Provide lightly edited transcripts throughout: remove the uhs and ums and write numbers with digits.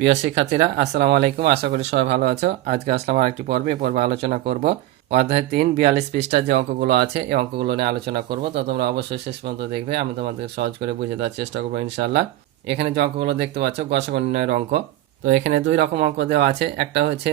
প্রিয় শিক্ষার্থীরা, আসসালামু আলাইকুম। আশা করি সবাই ভালো আছো। আজকে আসলাম আরেকটি পর্বে। পর্বে আলোচনা করব অধ্যায় 3 42 পৃষ্ঠার যে অঙ্কগুলো আছে এই অঙ্কগুলো নিয়ে আলোচনা করব। তো তোমরা অবশ্যই শেষ পর্যন্ত দেখবে, আমি তোমাদের সহজ করে বুঝিয়ে দেওয়ার চেষ্টা করবো ইনশাআল্লাহ। এখানে যে অঙ্কগুলো দেখতে পাচ্ছ গসাগু নির্ণয়ের অঙ্ক। তো এখানে দুই রকম অঙ্ক দেওয়া আছে, একটা হচ্ছে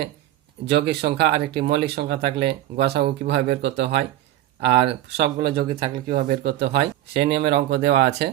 যৌগিক সংখ্যা আর একটি মৌলিক সংখ্যা থাকলে গসাগু কীভাবে বের করতে হয়, আর সবগুলো যৌগিক থাকলে কীভাবে বের করতে হয় সেই নিয়মের অঙ্ক দেওয়া আছে।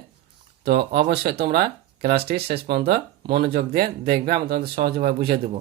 তো অবশ্যই তোমরা ক্লাসটি শেষ পর্যন্ত মনোযোগ দিয়ে দেখবে, আমি তোমাদের সহজভাবে বুঝিয়ে দেবো।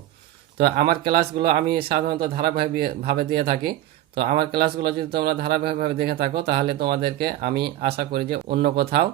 তো আমার ক্লাসগুলো আমি সাধারণত ধারাবাহিকভাবে দিয়ে থাকি। তো আমার ক্লাসগুলো যদি তোমরা ধারাবাহিকভাবে দেখে থাকো তাহলে তোমাদেরকে আমি আশা করি যে অন্য কোথাও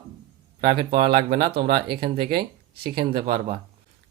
প্রাইভেট পড়া লাগবে না, তোমরা এখান থেকেই শিখে নিতে পারবা।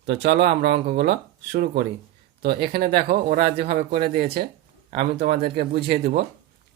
তো চলো আমরা অঙ্কগুলো শুরু করি। তো এখানে দেখো ওরা যেভাবে করে দিয়েছে আমি তোমাদেরকে বুঝিয়ে দেবো,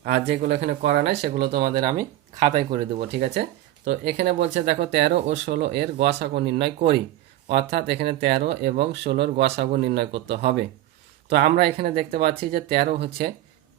আর যেগুলো এখানে করা নাই সেগুলো তোমাদের আমি খাতায় করে দেবো, ঠিক আছে। তো এখানে বলছে দেখো 13 ও 16 এর গসাগু নির্ণয় করি, অর্থাৎ এখানে 13 এবং 16 গসাগু নির্ণয় করতে হবে। তো আমরা এখানে দেখতে পাচ্ছি যে 13 হচ্ছে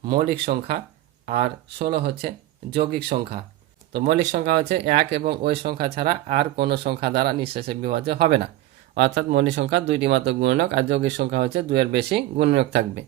মৌলিক সংখ্যা আর 16 হচ্ছে যৌগিক সংখ্যা। তো মৌলিক সংখ্যা হচ্ছে 1 এবং ওই সংখ্যা ছাড়া আর কোনো সংখ্যা দ্বারা নিঃশেষে বিভাজ্য হবে না, অর্থাৎ মৌলিক সংখ্যা দুইটি মাত্র গুণনীয়ক, আর যৌগিক সংখ্যা হচ্ছে দুইয়ের বেশি গুণনীয়ক থাকবে।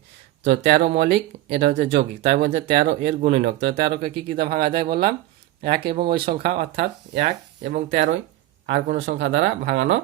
তো 13 মৌলিক, এটা হচ্ছে যৌগিক, তাই বলছে 13 এর গুণনীয়ক। তো 13কে কী দিয়ে ভাঙা যায় বললাম, 1 এবং ওই সংখ্যা, অর্থাৎ 1 এবং 13, আর কোনো সংখ্যা দ্বারা ভাঙানো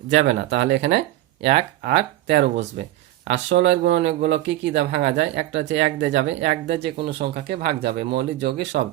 যাবে না, তাহলে এখানে 1 আর 13 বসবে। আর 16 এর গুণনীয়কগুলো কী কী দিয়ে ভাঙা যায়, একটা হচ্ছে 1 দিয়ে যাবে, 1 দিয়ে যে কোনো সংখ্যাকে ভাগ যাবে, মৌলিক যৌগিক সব।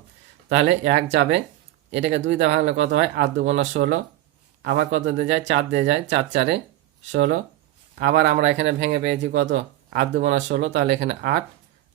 তাহলে 1 যাবে, এটাকে 2 দিয়ে ভাঙলে কত হয়, 8 2 16। আবার কত দিয়ে যায়, 4 দিয়ে যায়, 4 4 16। আবার আমরা এখানে ভেঙে পেয়েছি কত, 8 2 16, তাহলে এখানে 8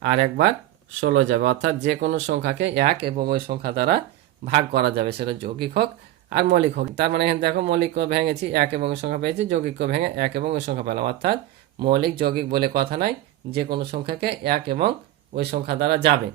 আর একবার 16 যাবে, অর্থাৎ যে কোনো সংখ্যাকে 1 এবং ওই সংখ্যা দ্বারা ভাগ করা যাবে, সেটা যৌগিক হোক আর মৌলিক হোক। তার মানে এখানে দেখো মৌলিকও ভেঙেছি, 1 এবং ওই সংখ্যা পেয়েছি, যৌগিকও ভেঙে 1 এবং ওই সংখ্যা পেলাম, অর্থাৎ মৌলিক যৌগিক বলে কথা নাই, যে কোনো সংখ্যাকে 1 এবং ওই সংখ্যা দ্বারা যাবে।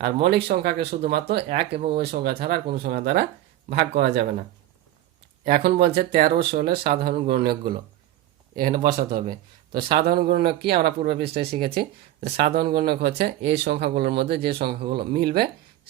আর মৌলিক সংখ্যাকে শুধুমাত্র 1 এবং ওই সংখ্যা ছাড়া আর কোনো সংখ্যা দ্বারা ভাগ করা যাবে না। এখন বলছে 13 16 সাধারণ গুণনীয়কগুলো এখানে বসাতে হবে। তো সাধারণ গুণনীয়ক কি, আমরা পূর্ব পৃষ্ঠায় শিখেছি যে সাধারণ গুণনীয়ক হচ্ছে এই সংখ্যাগুলোর মধ্যে যে সংখ্যাগুলো মিলবে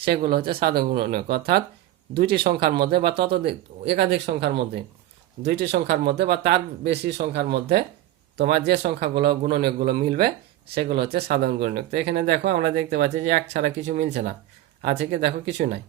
সেগুলো হচ্ছে সাধারণ গুণনীয়ক, অর্থাৎ দুইটি সংখ্যার মধ্যে বা ততোধিক একাধিক সংখ্যার মধ্যে, দুইটি সংখ্যার মধ্যে বা তার বেশি সংখ্যার মধ্যে তোমার যে সংখ্যাগুলো গুণনীয়কগুলো মিলবে সেগুলো হচ্ছে সাধারণ গুণনীয়ক। তো এখানে দেখো আমরা দেখতে পাচ্ছি যে 1 ছাড়া কিছু মিলছে না, আছে কি দেখো কিছু নাই,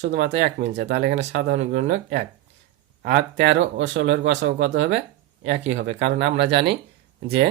শুধুমাত্র 1 মিলছে, তাহলে এখানে সাধারণ গুণনীয়ক 1। আর 13 ও 16 এর গসাগু কত হবে, একই হবে, কারণ আমরা জানি যে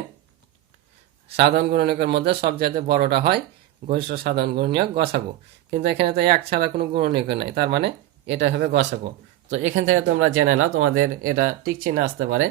সাধারণ গুণনীয়কের মধ্যে সবচেয়ে বড়টা হয় গরিষ্ঠ সাধারণ গুণনীয়ক গসাগু, কিন্তু এখানে তো 1 ছাড়া কোনো গুণনীয়ক নাই, তার মানে এটা হবে গসাগু। তো এখান থেকে তোমরা জেনে নাও, তোমাদের এটা টিক চিহ্ন আসতে পারে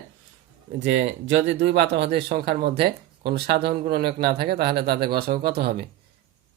যে যদি 2 বা ততোধিক সংখ্যার মধ্যে কোনো সাধারণ গুণনীয়ক না থাকে তাহলে তাদের গসাগু কত হবে,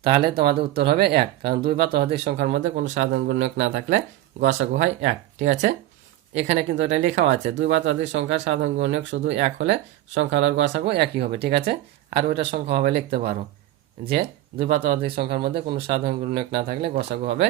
তাহলে তোমাদের উত্তর হবে 1, কারণ 2 বা ততোধিক সংখ্যার মধ্যে কোনো সাধারণ গুণনীয়ক না থাকলে গসাগু হয় 1, ঠিক আছে। এখানে কিন্তু এটা লেখাও আছে, 2 বা ততোধিক সংখ্যার সাধারণ গুণনীয়ক শুধু 1 হলে সংখ্যার গসাগু একই হবে, ঠিক আছে। আর ওইটা সংখ্যা হবে লিখতে পারো যে 2 বা ততোধিক সংখ্যার মধ্যে কোনো সাধারণ গুণনীয়ক না থাকলে গসাগু হবে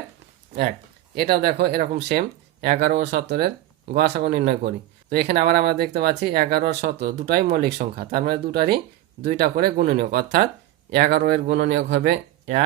1। এটাও দেখো এরকম সেম, 11 ও 17 এর গসাগু নির্ণয় করি। তো এখানে আবার আমরা দেখতে পাচ্ছি 11 আর 17 দুটাই মৌলিক সংখ্যা, তার মানে দুটারই 2টা করে গুণনীয়ক, অর্থাৎ 11 এর গুণনীয়ক হবে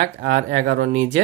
1 আর 11 নিজে,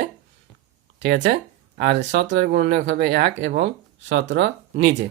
ঠিক আছে। আর 17 এর গুণনীয়ক হবে 1 এবং 17 নিজে,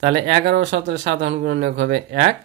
তাহলে 11 ও 17 সাধারণ গুণনীয়ক হবে 1,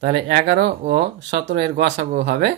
তাহলে 11 ও 17 এর গসাগু হবে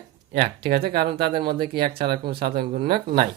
1, ঠিক আছে, কারণ তাদের মধ্যে কি 1 ছাড়া কোনো সাধারণ গুণনীয়ক নাই,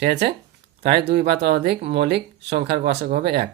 ঠিক আছে। তাই 2 বা ততোধিক মৌলিক সংখ্যার গসাগু হবে 1।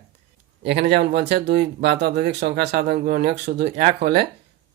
এখানে যেমন বলছে 2 বা ততোধিক সংখ্যার সাধারণ গুণনীয়ক শুধু 1 হলে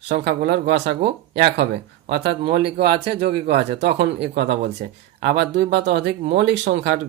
সংখ্যাগুলোর গসাগু 1 হবে, অর্থাৎ মৌলিকও আছে যৌগিকও আছে, তখন এই কথা বলছে। আবার 2 বা ততোধিক মৌলিক সংখ্যার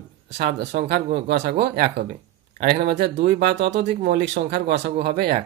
গসাগু 1 হবে। আর এখানে বলছে 2 বা ততোধিক মৌলিক সংখ্যার গসাগু হবে 1,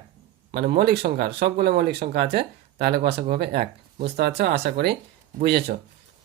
মানে মৌলিক সংখ্যার সবগুলো মৌলিক সংখ্যা আছে তাহলে গসাগু হবে 1। বুঝতে পারছো, আশা করি বুঝেছো।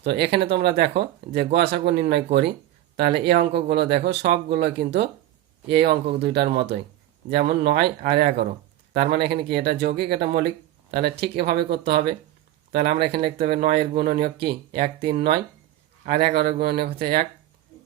তো এখানে তোমরা দেখো যে গসাগু নির্ণয় করি, তাহলে এই অঙ্কগুলো দেখো সবগুলো কিন্তু এই অঙ্ক দুইটার মতোই, যেমন 9 আর 11, তার মানে এখানে কি এটা যৌগিক এটা মৌলিক, তাহলে ঠিক এভাবে করতে হবে। তাহলে আমরা এখানে লিখতে হবে 9 এর গুণনীয়ক কি 1 3 9, আর 11 এর গুণনীয়ক হচ্ছে 1,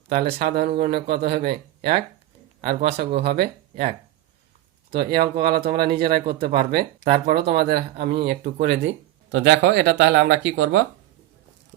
তাহলে সাধারণ গুণনীয়ক কত হবে 1 আর গসাগু হবে 1। তো এই অঙ্কগুলো তোমরা নিজেরাই করতে পারবে, তারপরেও তোমাদের আমি একটু করে দিই। তো দেখো এটা তাহলে আমরা কি করব,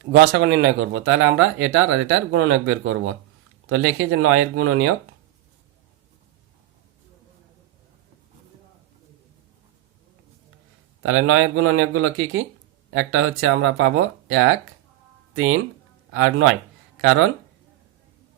গসাগু নির্ণয় করব, তাহলে আমরা এটার আর এটার গুণনীয়ক বের করব। তো লিখি যে 9 এর গুণনীয়ক তাহলে 9 গুণনীয়কগুলো কি কি? একটা হচ্ছে আমরা পাবো 1, 3 আর 9, কারণ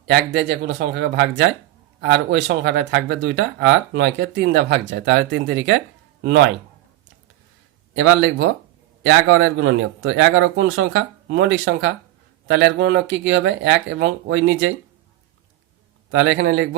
1 দিয়ে যে কোনো সংখ্যাকে ভাগ যায় আর ওই সংখ্যাটায় থাকবে 2টা, আর 9কে 3 দিয়ে ভাগ যায়, তাহলে 3 তিরিকে 9। এবার লিখব 11 গুণনীয়ক। তো 11 কোন সংখ্যা? মৌলিক সংখ্যা। তাহলে এর গুণনীয়ক কী কী হবে? 1 এবং ওই নিজেই। তাহলে এখানে লিখব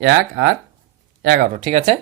1 আর 11, ঠিক আছে।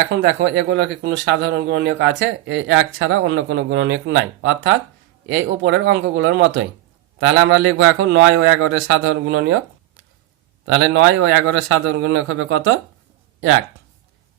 এখন দেখো এগুলোর কি কোনো সাধারণ গুণনীয়ক আছে? এই 1 ছাড়া অন্য কোনো গুণনীয়ক নাই, অর্থাৎ এই উপরের অঙ্কগুলোর মতোই। তাহলে আমরা লিখবো এখন 9 ও 11 সাধারণ গুণনীয়ক। তাহলে 9 ও 11 সাধারণ গুণনীয়ক হবে কত? 1।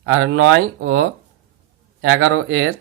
আর 9 ও 11 এর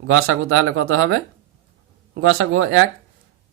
গসাগু তাহলে কত হবে? গসাগু 1,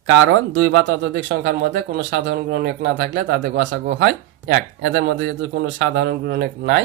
কারণ 2 বা ততোধিক সংখ্যার মধ্যে কোনো সাধারণ গুণনীয়ক না থাকলে তাদের গসাগু হয় 1। এদের মধ্যে যেহেতু কোনো সাধারণ গুণনীয়ক নাই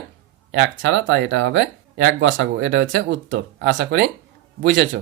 1 ছাড়া, তাই এটা হবে 1 গসাগু। এটা হচ্ছে উত্তর। আশা করি বুঝেছো।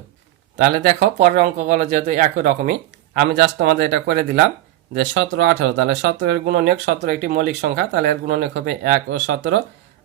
তাহলে দেখো পরের অঙ্কগুলো যেহেতু একই রকমই, আমি জাস্ট তোমাদের এটা করে দিলাম যে 17, 18। তাহলে 17 এর গুণনীয়ক, 17 একটি মৌলিক সংখ্যা, তাহলে এর গুণনীয়ক হবে 1 ও 17।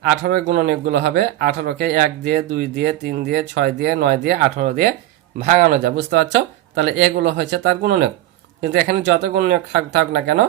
18 এর গুণনীয়কগুলো হবে 18কে 1 দিয়ে, 2 দিয়ে, 3 দিয়ে, 6 দিয়ে, 9 দিয়ে, 18 দিয়ে ভাঙানো যায়, বুঝতে পারছো? তাহলে এগুলো হচ্ছে তার গুণনীয়ক। কিন্তু এখানে যত গুণনীয়ক থাক না কেন,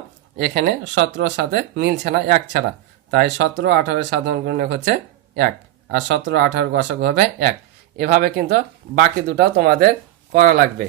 এখানে 17 সাথে মিলছে না 1 ছাড়া, তাই 17, 18 এর সাধারণ গুণনীয়ক হচ্ছে 1, আর 17, 18 গসাগু হবে 1। এভাবে কিন্তু বাকি দুটাও তোমাদের করা লাগবে।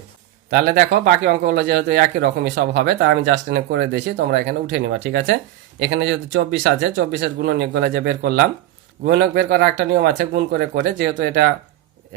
তাহলে দেখো বাকি অঙ্কগুলো যেহেতু একই রকমই সব হবে, তাই আমি জাস্ট এনে করে দিয়েছি, তোমরা এখানে উঠে নিবা, ঠিক আছে। এখানে যেহেতু 24 আছে, 24-এর গুণনীয়কগুলো যে বের করলাম, গুণনীয়ক বের করার একটা নিয়ম আছে, গুণ করে করে, যেহেতু এটা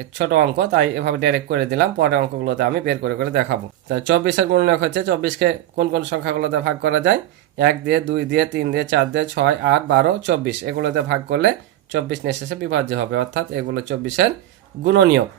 এক ছোট অঙ্ক তাই এভাবে ডাইরেক্ট করে দিলাম। পরের অঙ্কগুলোতে আমি বের করে করে দেখাবো। তাই 24-এর গুণনীয়ক হচ্ছে 24কে কোন কোন সংখ্যাগুলোতে ভাগ করা যায়? 1 দিয়ে, 2 দিয়ে, 3 দিয়ে, 4 দিয়ে, 6, 8, 12, 24 এগুলোতে ভাগ করলে 24 নিঃশেষে বিভাজ্য হবে, অর্থাৎ এগুলো 24-এর গুণনীয়ক।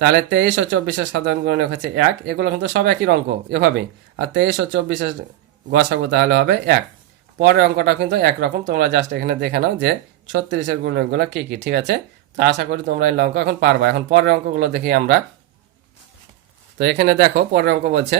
তাহলে 23 ও 24-এর সাধারণ গুণনীয়ক হচ্ছে 1। এগুলো কিন্তু সব একই অঙ্ক এভাবেই। আর 23 ও 24-এর গসাগু তাহলে হবে 1। পরের অঙ্কটা কিন্তু একরকম, তোমরা জাস্ট এখানে দেখে নাও যে 36-এর গুণনীয়কগুলো কী কী, ঠিক আছে। তো আশা করি তোমরা এই অঙ্ক এখন পারবা। এখন পরের অঙ্কগুলো দেখি আমরা। তো এখানে দেখো পরের অঙ্ক বলছে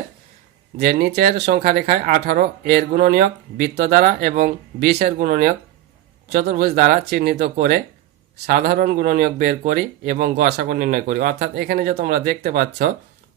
যে নিচের সংখ্যা রেখায় 18 এর গুণনীয়ক বৃত্ত দ্বারা এবং 20 এর গুণনীয়ক চতুর্ভুজ দ্বারা চিহ্নিত করে সাধারণ গুণনীয়ক বের করি এবং গসাগু নির্ণয় করি। অর্থাৎ এখানে যে তোমরা দেখতে পাচ্ছ,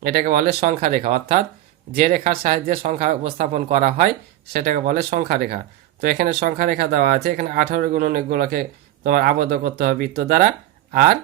এটাকে বলে সংখ্যা রেখা, অর্থাৎ যে রেখার সাহায্যে সংখ্যা উপস্থাপন করা হয় সেটাকে বলে সংখ্যা রেখা। তো এখানে সংখ্যা রেখা দেওয়া আছে, এখানে 18 গুণনীয়কগুলোকে তোমার আবদ্ধ করতে হবে বৃত্ত দ্বারা, আর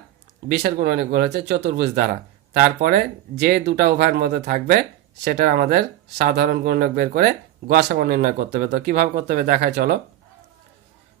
20-এর গুণনীয়কগুলো হচ্ছে চতুর্ভুজ দ্বারা। তারপরে যে দুটা উভয়ের মধ্যে থাকবে সেটার আমাদের সাধারণ গুণনীয়ক বের করে গসাগু নির্ণয় করতে হবে। তো কীভাবে করতে হবে দেখায় চলো।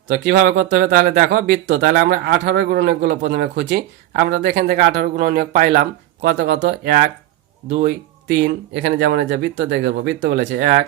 তো কীভাবে করতে হবে তাহলে দেখো, বৃত্ত, তাহলে আমরা 18 গুণনীয়কগুলো প্রথমে খুঁজি। আমরা তো এখান থেকে 18 গুণনীয়ক পাইলাম, কত কত? 1, 2, 3। এখানে যেমন যে বৃত্ত দেখবো, বৃত্ত বলেছে 1,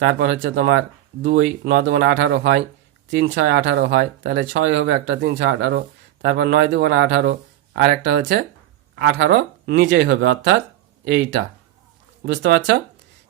তারপর হচ্ছে তোমার 2, 9 2 18 হয়, 3 6 18 হয়, তাহলে 6 হবে একটা, 3 6 18, তারপর 9 2 18, আর একটা হচ্ছে 18 নিজেই হবে, অর্থাৎ এইটা, বুঝতে পারছো?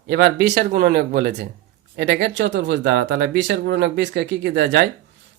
এবার 20-এর গুণনীয়ক বলেছে, এটাকে চতুর্ভুজ দ্বারা। তাহলে 20-এর গুণনীয়ক 20-কে কী কী দেওয়া যায়?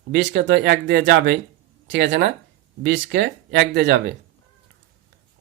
20-কে তো 1 দিয়ে যাবেই, ঠিক আছে না? 20-কে 1 দিয়ে যাবে,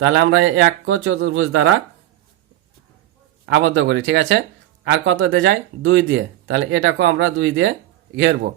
তাহলে আমরা 1-কে চতুর্ভুজ দ্বারা আবদ্ধ করি, ঠিক আছে। আর কত দিয়ে যায়? 2 দিয়ে, তাহলে এটাকেও আমরা 2 দিয়ে ঘেরবো।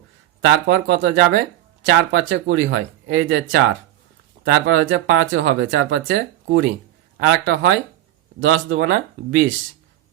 তারপর কত যাবে? 4 5 20 হয়, এই যে 4। তারপর হচ্ছে 5ও হবে, 4 5 20। আর একটা হয় 10 2 20,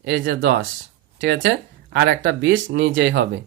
এই যে 10, ঠিক আছে। আর একটা 20 নিজেই হবে।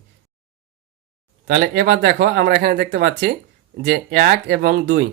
তাহলে এবার দেখো আমরা এখানে দেখতে পাচ্ছি যে 1 এবং 2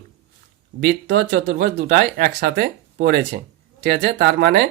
বৃত্ত চতুর্ভুজ দুটাই একসাথে পড়েছে, ঠিক আছে। তার মানে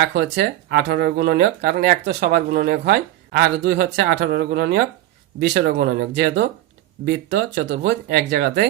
1 হচ্ছে 18-এর গুণনীয়ক, কারণ 1 তো সবার গুণনীয়ক হয়, আর 2 হচ্ছে 18-এর গুণনীয়ক, 20-এরও গুণনীয়ক, যেহেতু বৃত্ত চতুর্ভুজ এক জায়গাতে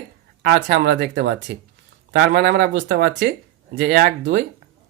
আছে আমরা দেখতে পাচ্ছি। তার মানে আমরা বুঝতে পারছি যে 1 2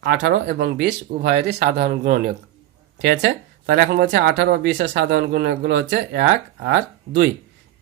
18 এবং 20 উভয়েরই সাধারণ গুণনীয়ক, ঠিক আছে। তাহলে এখন বলছে 18 ও 20-এর সাধারণ গুণনীয়কগুলো হচ্ছে 1 আর 2,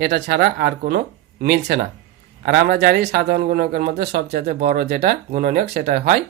এটা ছাড়া আর কোনো মিলছে না। আর আমরা জানি সাধারণ গুণনীয়কের মধ্যে সবচেয়ে বড় যেটা গুণনীয়ক সেটা হয়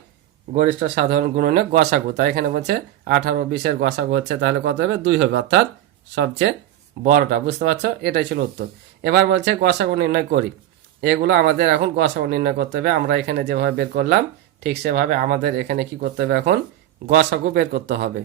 গরিষ্ঠ সাধারণ গুণনীয়ক গসাগু। তাই এখানে বলছে 18 ও 20-এর গসাগু হচ্ছে, তাহলে কত হবে? 2 হবে, অর্থাৎ সবচেয়ে বড়টা, বুঝতে পারছো? এটাই ছিল উত্তর। এবার বলছে গসাগু নির্ণয় করি। এগুলো আমাদের এখন গসাগু নির্ণয় করতে হবে। আমরা এখানে যেভাবে বের করলাম ঠিক সেভাবে আমাদের এখানে কি করতে হবে? এখন গসাগু বের করতে হবে।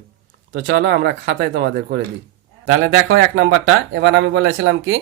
তো চলো আমরা খাতায় তোমাদের করে দিই। তাহলে দেখো 1 নাম্বারটা, এবার আমি বলেছিলাম কি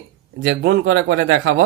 যে গুণ করে করে দেখাবো,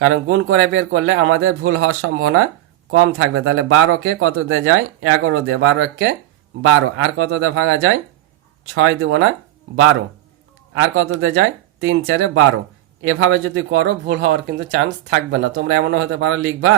কারণ গুণ করে বের করলে আমাদের ভুল হওয়ার সম্ভাবনা কম থাকবে। তাহলে 12কে কত দিয়ে যায় 11 দিয়ে, 12 1-কে 12, আর কত দিয়ে ভাঙা যায় 6 দেবো না 12, আর কত দিয়ে যায় 3 4-এ 12। এভাবে যদি করো ভুল হওয়ার কিন্তু চান্স থাকবে না। তোমরা এমনও হতে পারো লিখবা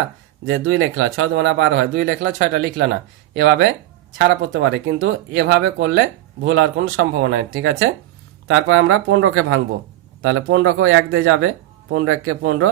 যে 2 লিখলা 6 দেবো না 12 হয়, 2 লিখলা 6টা লিখলা না, এভাবে ছাড়া পড়তে পারে, কিন্তু এভাবে করলে ভুল হওয়ার কোনো সম্ভাবনা নেই। ঠিক আছে, তারপর আমরা 15কে ভাঙবো। তাহলে 15কেও 1 দিয়ে যাবে, 15 1-কে 15,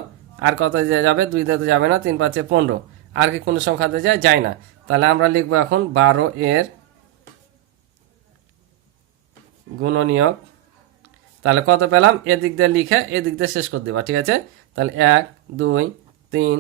আর কত দিয়ে যাবে 2 দিয়ে তো যাবে না, 3 5-এ 15, আর কি কোনো সংখ্যা দিয়ে যায় না। তাহলে আমরা লিখবো এখন 12 এর গুণনীয়ক। তাহলে কত পেলাম এদিক দিয়ে লিখে এদিক দিয়ে শেষ করে দেবা। ঠিক আছে, তাহলে 1 2 3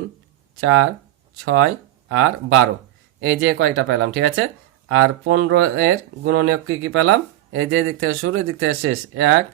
4 6 আর 12, এই যে কয়টা পেলাম। ঠিক আছে, আর 15 এর গুণনীয়ক কী কী পেলাম, এই যে এদিক থেকে শুরু এদিক থেকে শেষ, 1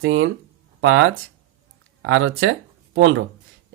3 5 আর হচ্ছে 15।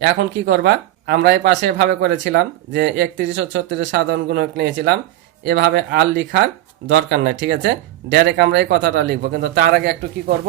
এখন কি করবা, আমরা এই পাশে এভাবে করেছিলাম যে 31 ও 36 সাধারণ গুণক নিয়েছিলাম, এভাবে আর লিখার দরকার নাই। ঠিক আছে, ডাইরেক্ট আমরা এই কথাটা লিখবো, কিন্তু তার আগে একটু কি করব,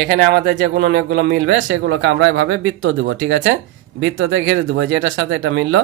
এখানে আমাদের যে গুণনীয়কগুলো মিলবে সেগুলোকে আমরা এভাবে বৃত্ত দেব। ঠিক আছে, বৃত্ততে ঘিরে দেবো, যে এটার সাথে এটা মিললো,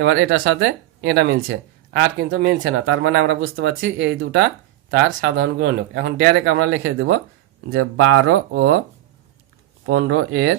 এবার এটার সাথে এটা মিলছে, আর কিন্তু মিলছে না, তার মানে আমরা বুঝতে পারছি এই দুটা তার সাধারণ গুণনীয়ক। এখন ডাইরেক্ট আমরা লিখে দেব যে 12 ও 15 এর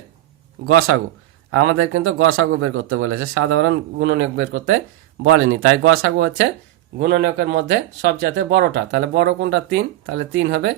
গসাগু। আমাদের কিন্তু গসাগু বের করতে বলেছে, সাধারণ গুণনীয়ক বের করতে বলেনি, তাই গসাগু হচ্ছে গুণনীয়কের মধ্যে সবচেয়ে বড়টা। তাহলে বড় কোনটা 3, তাহলে 3 হবে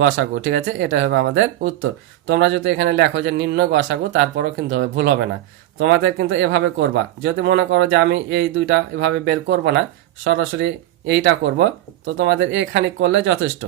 গসাগু। ঠিক আছে, এটা হবে আমাদের উত্তর। তোমরা যদি এখানে লেখো যে নিম্ন গসাগু, তারপরও কিন্তু হবে, ভুল হবে না। তোমাদের কিন্তু এভাবে করবা। যদি মনে করো যে আমি এই দুইটা এভাবে বের করব না, সরাসরি এইটা করব, তো তোমাদের খানিক করলে যথেষ্ট,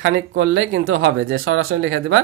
খানিক করলে কিন্তু হবে, যে সরাসরি লিখে দিবা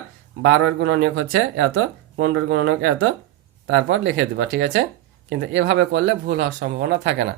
12 এর গুণনীয়ক হচ্ছে এত, 15 এর গুণনীয়ক এত, তারপর লিখে দিবা। ঠিক আছে, কিন্তু এভাবে করলে ভুল হওয়ার সম্ভাবনা থাকে না।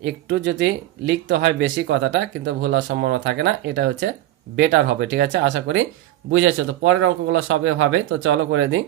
একটু যদি লিখতে হয় বেশি কথাটা, কিন্তু ভুল হওয়ার সম্ভাবনা থাকে না, এটা হচ্ছে বেটার হবে। ঠিক আছে, আশা করি বুঝেছো। তো পরের অঙ্কগুলো সব এভাবে, তো চলো করে দিই।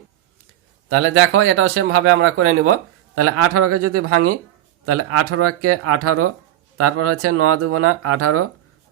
তাহলে দেখো এটাও সেমভাবে আমরা করে নিব। তাহলে 18কে যদি ভাঙি, তাহলে 18 1-কে 18, তারপর হচ্ছে 9 2 না 18,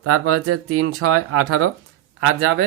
তারপর হচ্ছে 3 6 18, আর যাবে,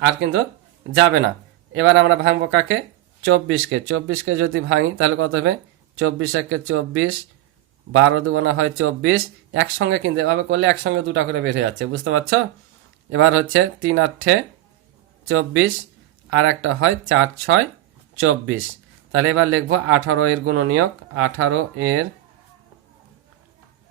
আর কিন্তু যাবে না। এবার আমরা ভাঙবো কাকে, 24-কে। 24-কে যদি ভাঙি তাহলে কত হবে, 24 1-কে 24, 12 2 না হয় 24, একসঙ্গে কিন্তু এভাবে করলে একসঙ্গে দুটা করে বের হয়ে যাচ্ছে, বুঝতে পারছো। এবার হচ্ছে 3 8-এ 24, আর একটা হয় 4 6 24। তাহলে এবার লিখবো 18 এর গুণনীয়ক। 18 এর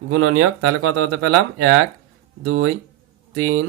গুণনীয়ক, তাহলে কত হতে পেলাম, 1 2 3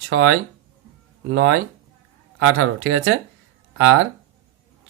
6 9 18। ঠিক আছে, আর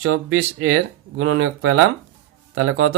24 এর গুণনীয়ক পেলাম, তাহলে কত,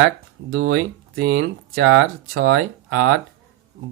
1 2 3 4 6 8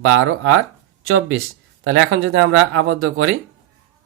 12 আর 24। তাহলে এখন যদি আমরা আবদ্ধ করি,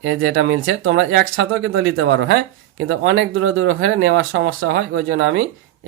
এই যে এটা মিলছে, তোমরা একসাথেও কিন্তু নিতে পারো, হ্যাঁ, কিন্তু অনেক দূরে দূরে হলে নেওয়ার সমস্যা হয়, ওই জন্য আমি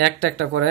একটা একটা করে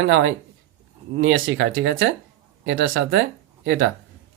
নিয়ে শিখাই। ঠিক আছে, এটার সাথে এটা,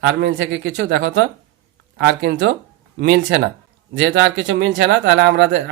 আর মিলছে কি কিছু, দেখো তো, আর কিন্তু মিলছে না। যেহেতু আর কিছু মিলছে না, তাহলে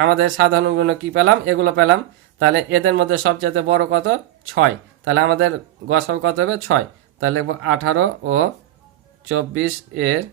আমাদের সাধারণগুলো কি পেলাম, এগুলো পেলাম। তাহলে এদের মধ্যে সবচেয়ে বড় কত, 6, তাহলে আমাদের গসাগু কত হবে 6। তাহলে 18 ও 24 এর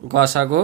গসাগু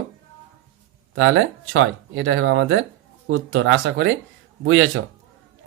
তাহলে 6, এটা হবে আমাদের উত্তর। আশা করি বুঝেছো।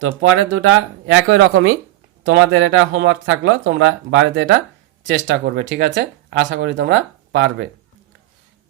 তো পরের দুটা একই রকমই, তোমাদের এটা হোমওয়ার্ক থাকলো, তোমরা বাড়িতে এটা চেষ্টা করবে। ঠিক আছে, আশা করি তোমরা পারবে।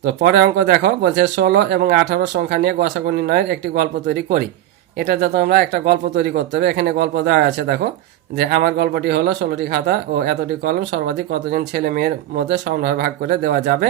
তো পরের অঙ্ক দেখো, বলছে 16 এবং 18 সংখ্যা নিয়ে গসাগু নির্ণয়ের একটি গল্প তৈরি করি। এটাতে তোমরা একটা গল্প তৈরি করতে হবে। এখানে গল্প দেওয়া আছে, দেখো যে আমার গল্পটি হলো 16টি খাতা ও এতটি কলম, সর্বাধিক কতজন ছেলে মেয়ের মধ্যে সমানভাবে ভাগ করে দেওয়া যাবে।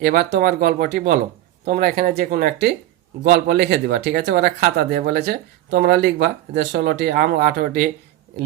এবার তোমার গল্পটি বলো। তোমরা এখানে যে কোনো একটি গল্প লিখে দিবা। ঠিক আছে, ওরা খাতা দিয়ে বলেছে, তোমরা লিখবা যে 16টি আম ও 18টি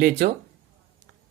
লিচু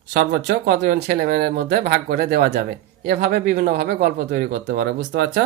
সর্বোচ্চ কতজন ছেলে মেয়ের মধ্যে ভাগ করে দেওয়া যাবে। এভাবে বিভিন্নভাবে গল্প তৈরি করতে পারো, বুঝতে পারছো।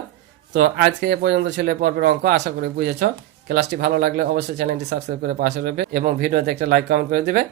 তো আজকে এ পর্যন্ত ছিল পর্বের অঙ্ক, আশা করি বুঝেছ। ক্লাসটি ভালো লাগলে অবশ্যই চ্যানেলটি সাবস্ক্রাইব করে পাশে রইবে এবং ভিডিও দেখতে লাইক কমেন্ট করে দিবে।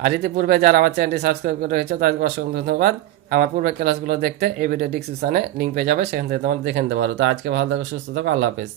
আর ইতিপূর্বে যারা আমার চ্যানেলটি সাবস্ক্রাইব করে রয়েছে তাদেরকে অসংখ্য ধন্যবাদ। আমার পূর্বের ক্লাসগুলো দেখতে এই ভিডিও ডিসক্রিপশনে লিঙ্ক পেয়ে যাবে, সেখান থেকে তোমরা দেখে নিতে পারো। তো আজকে ভালো থাকো, সুস্থ থাকো, আল্লাহ হাফেজ।